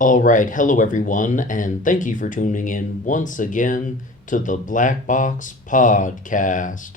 All right, hello everyone, and thank you for tuning in once again to the Black Box Podcast.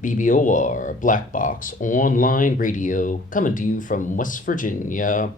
BBOR, Black Box Online Radio, coming to you from West Virginia.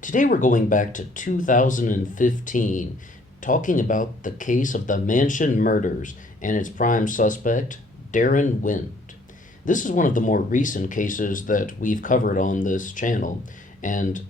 Today we're going back to 2015, talking about the case of the Mansion murders and its prime suspect, Darren Wint. This is one of the more recent cases that we've covered on this channel, and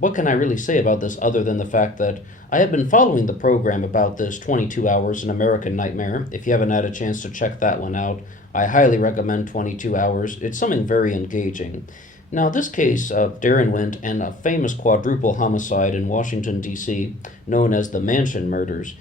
what can I really say about this other than the fact that I have been following the program about this 22 Hours, An American Nightmare. If you haven't had a chance to check that one out, I highly recommend 22 Hours. It's something very engaging. Now, this case of Darren Wint and a famous quadruple homicide in Washington, D.C., known as the Mansion murders,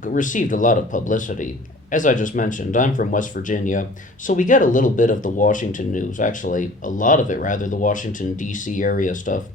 received a lot of publicity. As I just mentioned, I'm from West Virginia, so we get a little bit of the Washington news, actually, a lot of it rather, the Washington, D.C. area stuff.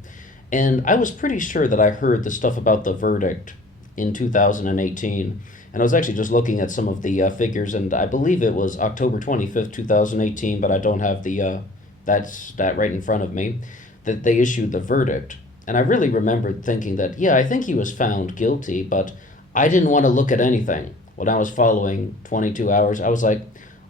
And I was pretty sure that I heard the stuff about the verdict in 2018. And I was actually just looking at some of the figures, and I believe it was October 25th, 2018, but I don't have that right in front of me, that they issued the verdict. And I really remembered thinking that, yeah, I think he was found guilty, but I didn't want to look at anything. When I was following 22 Hours, I was like,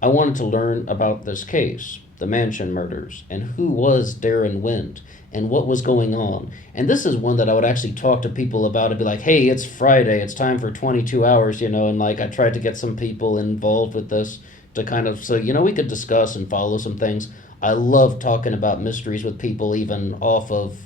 I wanted to learn about this case, the Mansion murders, and who was Darren Wint, and what was going on. And this is one that I would actually talk to people about and be like, hey, it's Friday, it's time for 22 Hours, and like I tried to get some people involved with this to kind of, so, we could discuss and follow some things. I love talking about mysteries with people even off of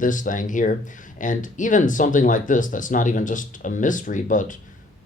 this thing here. And even something like this that's not even just a mystery, but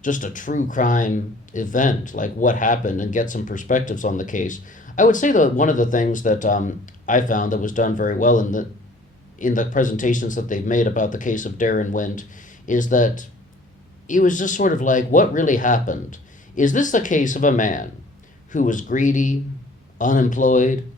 just a true crime event, like what happened, and get some perspectives on the case. I would say that one of the things that I found that was done very well in the presentations that they've made about the case of Darren Wint is that it was just sort of like, what really happened? Is this the case of a man who was greedy, unemployed,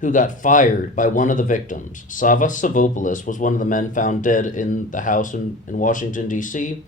who got fired by one of the victims? Savas Savopoulos was one of the men found dead in the house in Washington, D.C.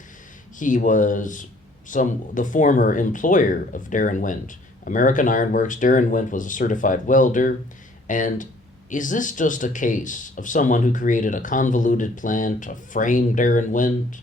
He was the former employer of Darren Wint. American Ironworks, Darren Wint was a certified welder. And is this just a case of someone who created a convoluted plan to frame Darren Wint?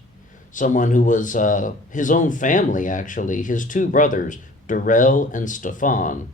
Someone who was his own family, actually, his two brothers, Darrell and Stefan.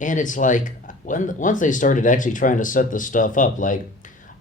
And it's like, once they started actually trying to set this stuff up, like,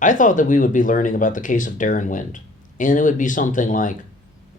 I thought that we would be learning about the case of Darren Wint. And it would be something like,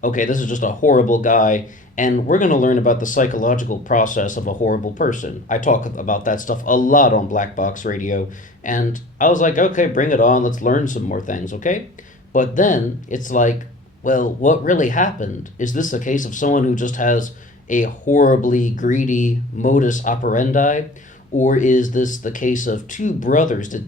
okay, this is just a horrible guy, and we're going to learn about the psychological process of a horrible person. I talk about that stuff a lot on Black Box Radio, and I was like, okay, bring it on, let's learn some more things, okay? But then it's like, well, what really happened? Is this a case of someone who just has a horribly greedy modus operandi? Or is this the case of two brothers that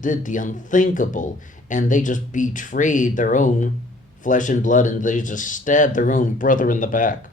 did the unthinkable, and they just betrayed their own flesh and blood, and they just stabbed their own brother in the back?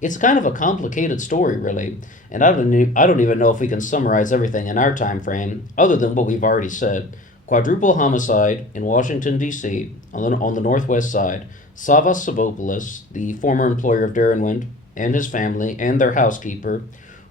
It's kind of a complicated story, really, and I don't even know if we can summarize everything in our time frame, other than what we've already said. Quadruple homicide in Washington, D.C., on the northwest side. Savas Savopoulos, the former employer of Darren Wint, and his family, and their housekeeper,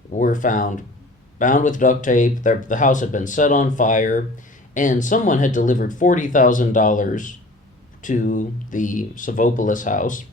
were found bound with duct tape. The house had been set on fire, and someone had delivered $40,000 to the Savopoulos house,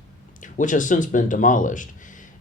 which has since been demolished.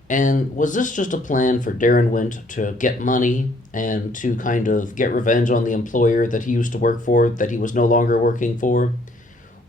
And was this just a plan for Darren Wint to get money and to kind of get revenge on the employer that he used to work for, that he was no longer working for?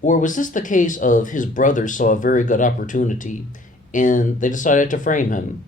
Or was this the case of his brothers saw a very good opportunity and they decided to frame him?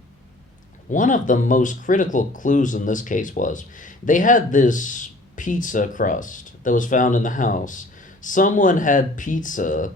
One of the most critical clues in this case was they had this pizza crust that was found in the house. Someone had pizza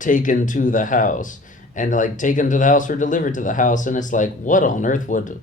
taken to the house, and like taken to the house or delivered to the house, and it's like, what on earth would...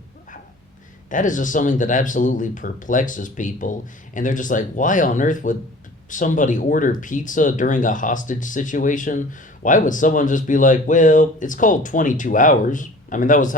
That is just something that absolutely perplexes people, and they're just like, why on earth would somebody order pizza during a hostage situation? Why would someone just be like, well, it's called 22 Hours. I mean, that's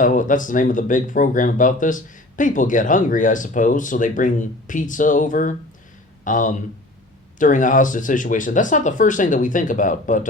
the name of the big program about this. People get hungry, I suppose, so they bring pizza over during a hostage situation. That's not the first thing that we think about, but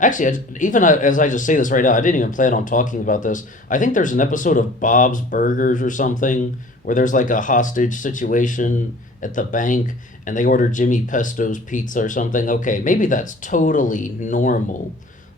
actually, even as I just say this right now, I didn't even plan on talking about this. I think there's an episode of Bob's Burgers or something where there's like a hostage situation, at the bank and they order Jimmy Pesto's pizza or something, okay, maybe that's totally normal.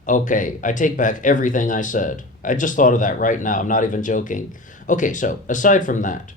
Okay, I take back everything I said. I just thought of that right now. I'm not even joking. Okay, so aside from that,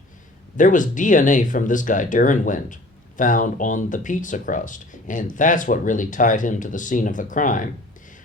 there was DNA from this guy, Darren Wind, found on the pizza crust, and that's what really tied him to the scene of the crime.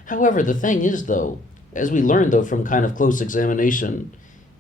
However, the thing is, though, as we learned, though, from kind of close examination,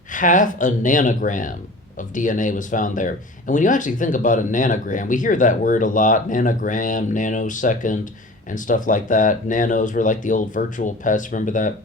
half a nanogram of DNA was found there. And when you actually think about a nanogram, we hear that word a lot, nanogram, nanosecond, and stuff like that. Nanos were like the old virtual pets, remember that?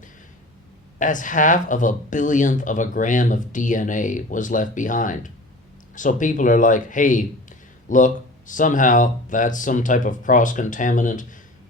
As half of a billionth of a gram of DNA was left behind. So people are like, hey, look, somehow that's some type of cross contaminant.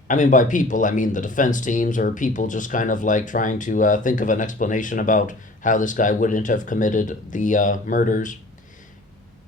I mean, by people, I mean the defense teams or people just kind of like trying to think of an explanation about how this guy wouldn't have committed the murders.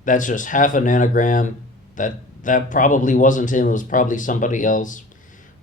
That's just half a nanogram. That probably wasn't him. It was probably somebody else.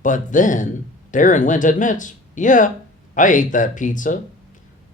But then Darren Went admits, yeah, I ate that pizza,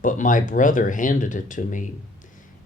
but my brother handed it to me.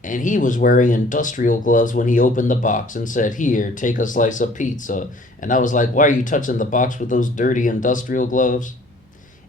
And he was wearing industrial gloves when he opened the box and said, here, take a slice of pizza. And I was like, why are you touching the box with those dirty industrial gloves?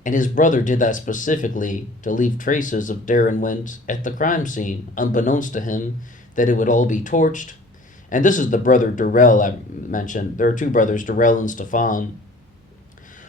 And his brother did that specifically to leave traces of Darren Went at the crime scene, unbeknownst to him, that it would all be torched. And this is the brother Durrell I mentioned. There are two brothers, Durrell and Stefan.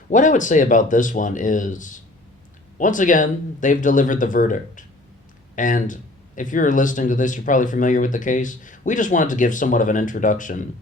What I would say about this one is, once again, they've delivered the verdict. And if you're listening to this, you're probably familiar with the case. We just wanted to give somewhat of an introduction.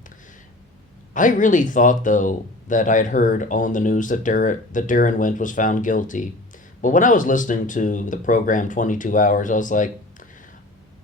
I really thought, though, that I had heard on the news that Darren Went was found guilty. But when I was listening to the program 22 Hours, I was like,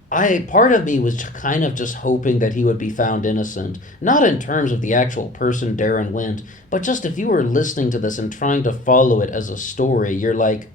part of me was kind of just hoping that he would be found innocent. Not in terms of the actual person Darren Went, but just if you were listening to this and trying to follow it as a story, you're like,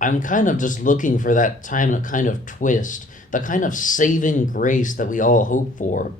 I'm kind of just looking for that time kind of twist, the kind of saving grace that we all hope for.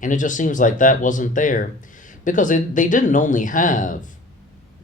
And it just seems like that wasn't there. Because they didn't only have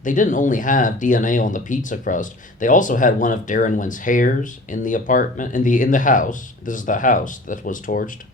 DNA on the pizza crust. They also had one of Darren Went's hairs in the apartment, in the house. This is the house that was torched.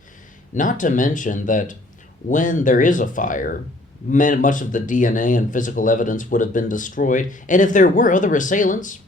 Not to mention that when there is a fire, much of the DNA and physical evidence would have been destroyed. And if there were other assailants,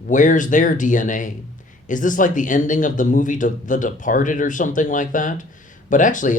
where's their DNA? Is this like the ending of the movie The Departed or something like that? But actually,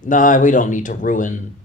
nah, we don't need to ruin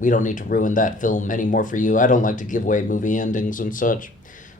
that film anymore for you. I don't like to give away movie endings and such.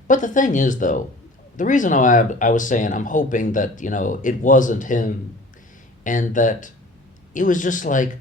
But the thing is, though, the reason why I was saying I'm hoping that, it wasn't him and that it was just like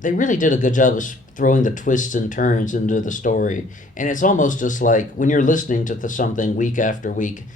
they really did a good job of throwing the twists and turns into the story. And it's almost just like when you're listening to something week after week,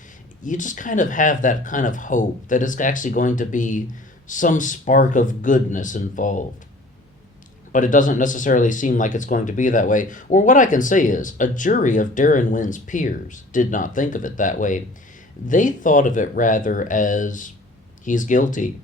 you just kind of have that kind of hope that it's actually going to be some spark of goodness involved. But it doesn't necessarily seem like it's going to be that way. Or what I can say is, a jury of Darren Went's peers did not think of it that way. They thought of it rather as, he's guilty.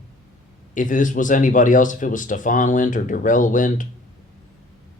If this was anybody else, if it was Stefan Went or Durrell Went,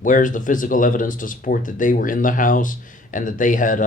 where's the physical evidence to support that they were in the house and that they had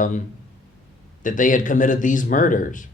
committed these murders?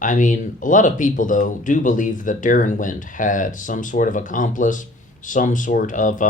I mean, a lot of people, though, do believe that Darren Went had some sort of accomplice, some sort of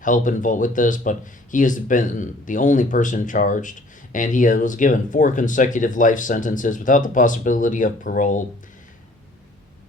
help involved with this, but he has been the only person charged, and he was given 4 consecutive life sentences without the possibility of parole.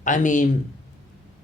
I mean,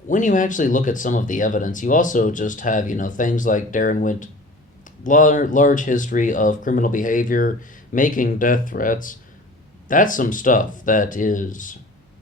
when you actually look at some of the evidence, you also just have, things like Darren Went, large history of criminal behavior, making death threats. That's some stuff that is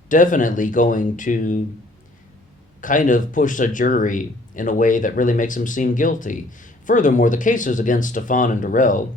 definitely going to kind of push a jury in a way that really makes him seem guilty. Furthermore, the cases against Stefan and Durrell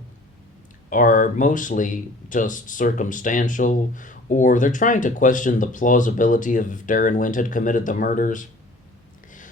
are mostly just circumstantial, or they're trying to question the plausibility of if Darren Went had committed the murders.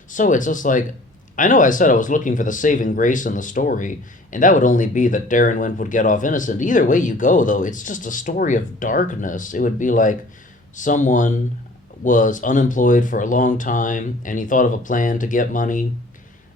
So it's just like, I know I said I was looking for the saving grace in the story, and that would only be that Darren Went would get off innocent. Either way you go, though, it's just a story of darkness. It would be like someone was unemployed for a long time, and he thought of a plan to get money,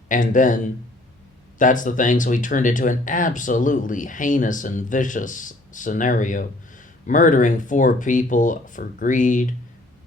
and then that's the thing, so he turned it into an absolutely heinous and vicious scenario, murdering 4 people for greed,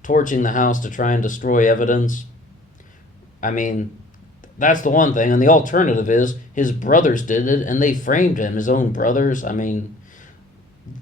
torching the house to try and destroy evidence. I mean, that's the one thing. And the alternative is his brothers did it and they framed him, his own brothers. I mean,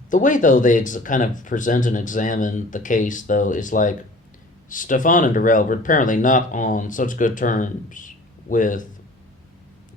the way, though, they kind of present and examine the case, though, is like Stefan and Darrell were apparently not on such good terms with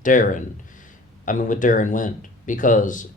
Darren. I mean, with Darren Wint, because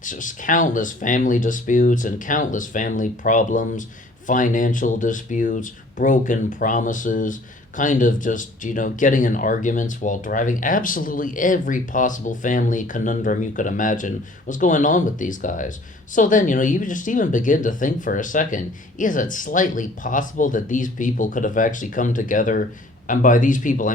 just countless family disputes and countless family problems, financial disputes, broken promises, kind of just, getting in arguments while driving. Absolutely every possible family conundrum you could imagine was going on with these guys. So then, you just even begin to think for a second, is it slightly possible that these people could have actually come together? And by these people, I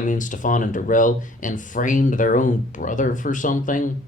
mean Stefan and Darrell, and framed their own brother for something?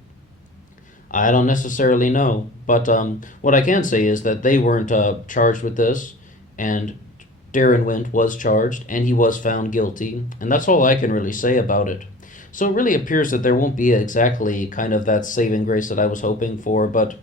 I don't necessarily know, but what I can say is that they weren't charged with this, and Darren Wint was charged, and he was found guilty, and that's all I can really say about it. So it really appears that there won't be exactly kind of that saving grace that I was hoping for, but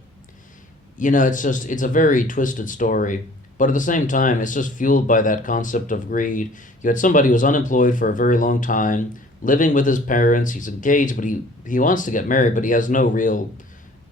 it's a very twisted story. But at the same time, it's just fueled by that concept of greed. You had somebody who was unemployed for a very long time, living with his parents. He's engaged, but he wants to get married, but he has no real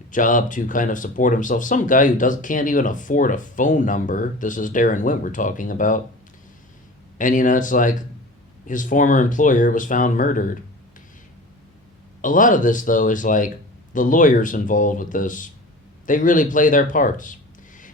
job to kind of support himself. Some guy who can't even afford a phone number. This is Darren Wint we're talking about. And it's like his former employer was found murdered. A lot of this, though, is like the lawyers involved with this. They really play their parts.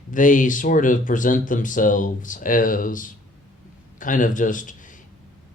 They sort of present themselves as kind of just,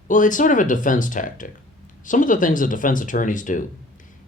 well, it's sort of a defense tactic. Some of the things that defense attorneys do,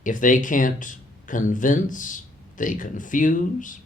if they can't convince, they confuse.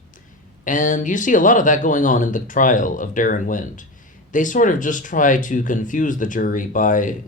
And you see a lot of that going on in the trial of Darren Wint. They sort of just try to confuse the jury by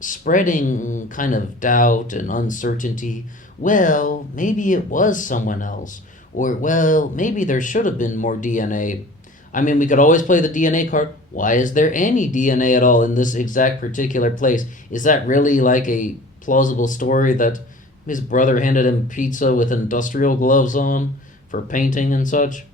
spreading kind of doubt and uncertainty. Well, maybe it was someone else. Or, well, maybe there should have been more DNA. I mean, we could always play the DNA card. Why is there any DNA at all in this exact particular place? Is that really like a plausible story that his brother handed him pizza with industrial gloves on for painting and such?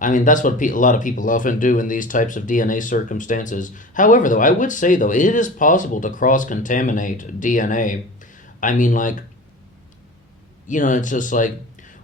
I mean, that's what a lot of people often do in these types of DNA circumstances. However, though, I would say, though, it is possible to cross-contaminate DNA. I mean, like, it's just like,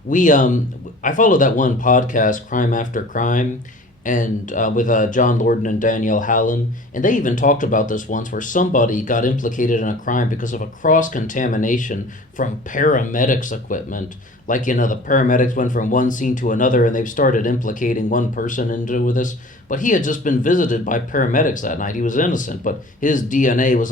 I follow that one podcast, Crime After Crime, and with John Lorden and Danielle Hallen, and they even talked about this once where somebody got implicated in a crime because of a cross-contamination from paramedics equipment. Like, the paramedics went from one scene to another and they've started implicating one person into this. But he had just been visited by paramedics that night. He was innocent, but his DNA was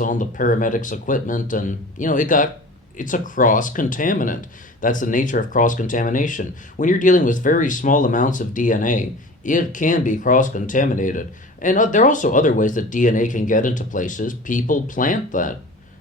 on the paramedics equipment, and, it's a cross-contaminant. That's the nature of cross-contamination. When you're dealing with very small amounts of DNA, it can be cross-contaminated. And there are also other ways that DNA can get into places. People plant that.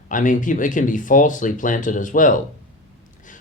I mean, it can be falsely planted as well.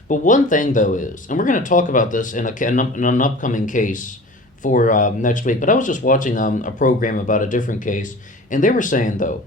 But one thing, though, is, and we're going to talk about this in an upcoming case for next week, but I was just watching a program about a different case, and they were saying, though,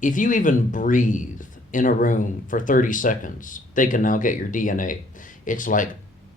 if you even breathe in a room for 30 seconds, they can now get your DNA. It's like,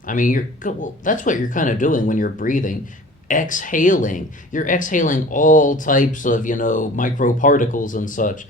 I mean, that's what you're kind of doing when you're breathing. Exhaling. You're exhaling all types of, microparticles and such.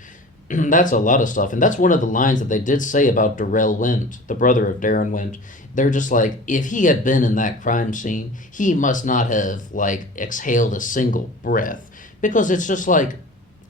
That's a lot of stuff. And that's one of the lines that they did say about Darrell Wint, the brother of Darren Wint. They're just like, if he had been in that crime scene, he must not have, exhaled a single breath. Because it's just like,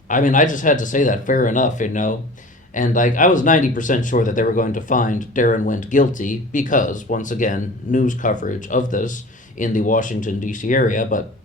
I mean, I just had to say that, fair enough, And I was 90% sure that they were going to find Darren Wint guilty because, once again, news coverage of this in the Washington, D.C. area. But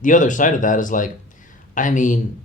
the other side of that is I mean,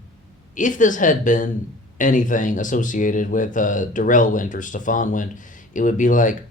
if this had been anything associated with Darrell Wint or Stefan Wint, it would be like,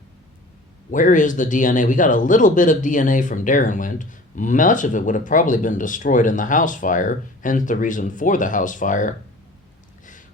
where is the DNA? We got a little bit of DNA from Darren Wint. Much of it would have probably been destroyed in the house fire, hence the reason for the house fire.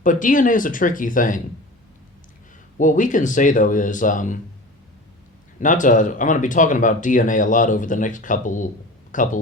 But DNA is a tricky thing. What we can say, though, is, I'm going to be talking about DNA a lot over the next couple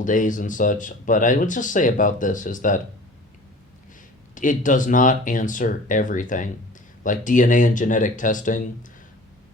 days and such, but I would just say about this is that it does not answer everything. Like DNA and genetic testing.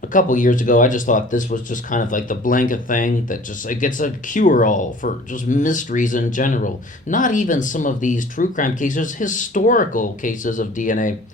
A couple years ago, I just thought this was just kind of like the blanket thing that just it gets a cure-all for just mysteries in general. Not even some of these true crime cases, historical cases of DNA.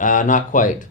Not quite.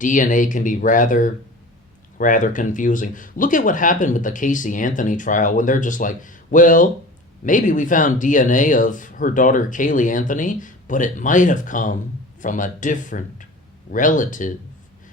DNA can be rather confusing. Look at what happened with the Casey Anthony trial when they're just like, well, maybe we found DNA of her daughter Kaylee Anthony, but it might have come from a different relative.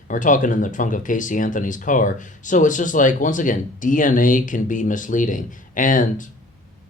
We're talking in the trunk of Casey Anthony's car. So it's just like, once again, DNA can be misleading. And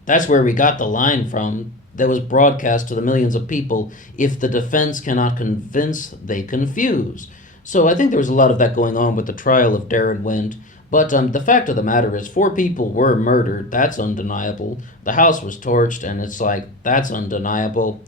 that's where we got the line from that was broadcast to the millions of people. If the defense cannot convince, they confuse. So I think there was a lot of that going on with the trial of Darren Wind. But the fact of the matter is, 4 people were murdered. That's undeniable. The house was torched, and it's like, that's undeniable.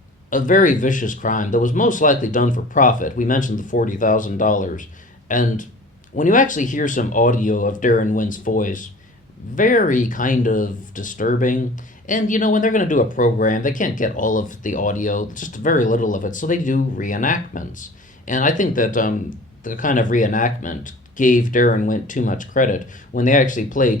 A very vicious crime that was most likely done for profit. We mentioned the $40,000. And when you actually hear some audio of Darren Wind's voice, very kind of disturbing. And when they're going to do a program, they can't get all of the audio, just very little of it, so they do reenactments. And I think that the kind of reenactment gave Darren Wind too much credit. When they actually played,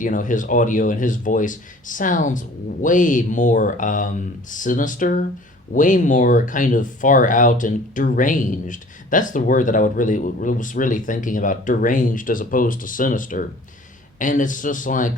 his audio and his voice sounds way more sinister, way more kind of far out and deranged. That's the word that I was really thinking about, deranged as opposed to sinister. And it's just like,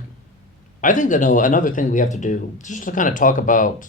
I think that another thing we have to do, just to kind of talk about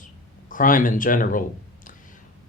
crime in general,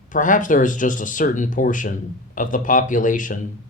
perhaps there is just a certain portion of the population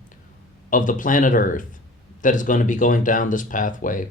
of the planet Earth that is going to be going down this pathway.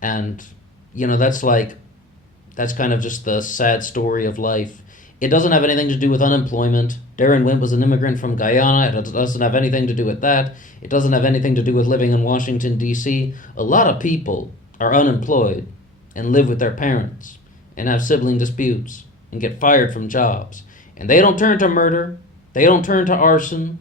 And, that's kind of just the sad story of life. It doesn't have anything to do with unemployment. Darren Wind was an immigrant from Guyana. It doesn't have anything to do with that. It doesn't have anything to do with living in Washington, D.C. A lot of people are unemployed and live with their parents and have sibling disputes and get fired from jobs. And they don't turn to murder. They don't turn to arson.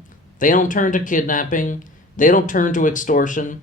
They don't turn to kidnapping. They don't turn to extortion.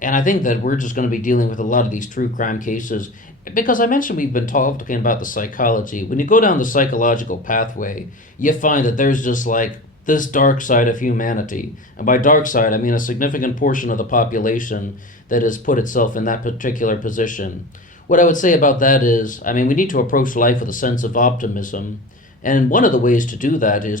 And I think that we're just going to be dealing with a lot of these true crime cases. Because I mentioned we've been talking about the psychology. When you go down the psychological pathway, you find that there's just like this dark side of humanity. And by dark side, I mean a significant portion of the population that has put itself in that particular position. What I would say about that is, we need to approach life with a sense of optimism. And one of the ways to do that is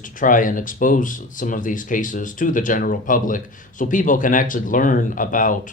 to try and expose some of these cases to the general public so people can actually learn about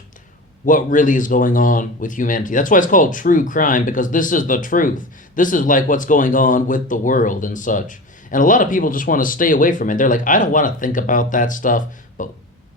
what really is going on with humanity. That's why it's called true crime, because this is the truth. This is like what's going on with the world and such. And a lot of people just want to stay away from it. They're like, I don't want to think about that stuff. But,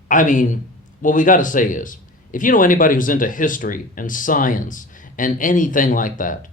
what we got to say is, if you know anybody who's into history and science and anything like that,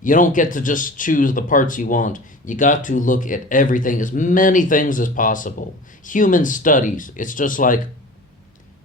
you don't get to just choose the parts you want. You got to look at everything, as many things as possible. Human studies, it's just like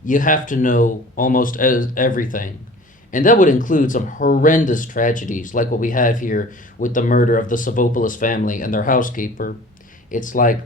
you have to know almost everything. And that would include some horrendous tragedies, like what we have here with the murder of the Savopoulos family and their housekeeper. It's like,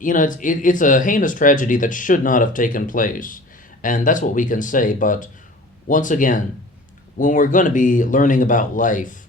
it's a heinous tragedy that should not have taken place. And that's what we can say. But once again, when we're going to be learning about life,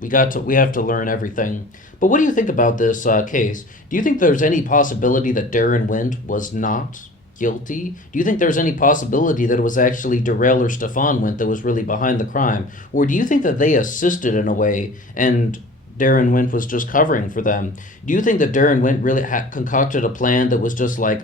we have to learn everything. But what do you think about this case? Do you think there's any possibility that Darren Wind was not guilty? Do you think there's any possibility that it was actually Darrell or Stefan Wind that was really behind the crime? Or do you think that they assisted in a way and Darren Wind was just covering for them? Do you think that Darren Wind really concocted a plan that was just like,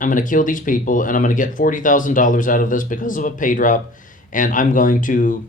I'm going to kill these people and I'm going to get $40,000 out of this because of a pay drop, and I'm going to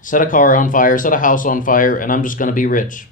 set a car on fire, set a house on fire, and I'm just going to be rich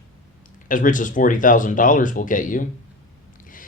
as $40,000 will get you?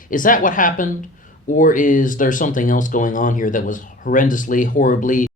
Is that what happened? Or is there something else going on here that was horrendously, horribly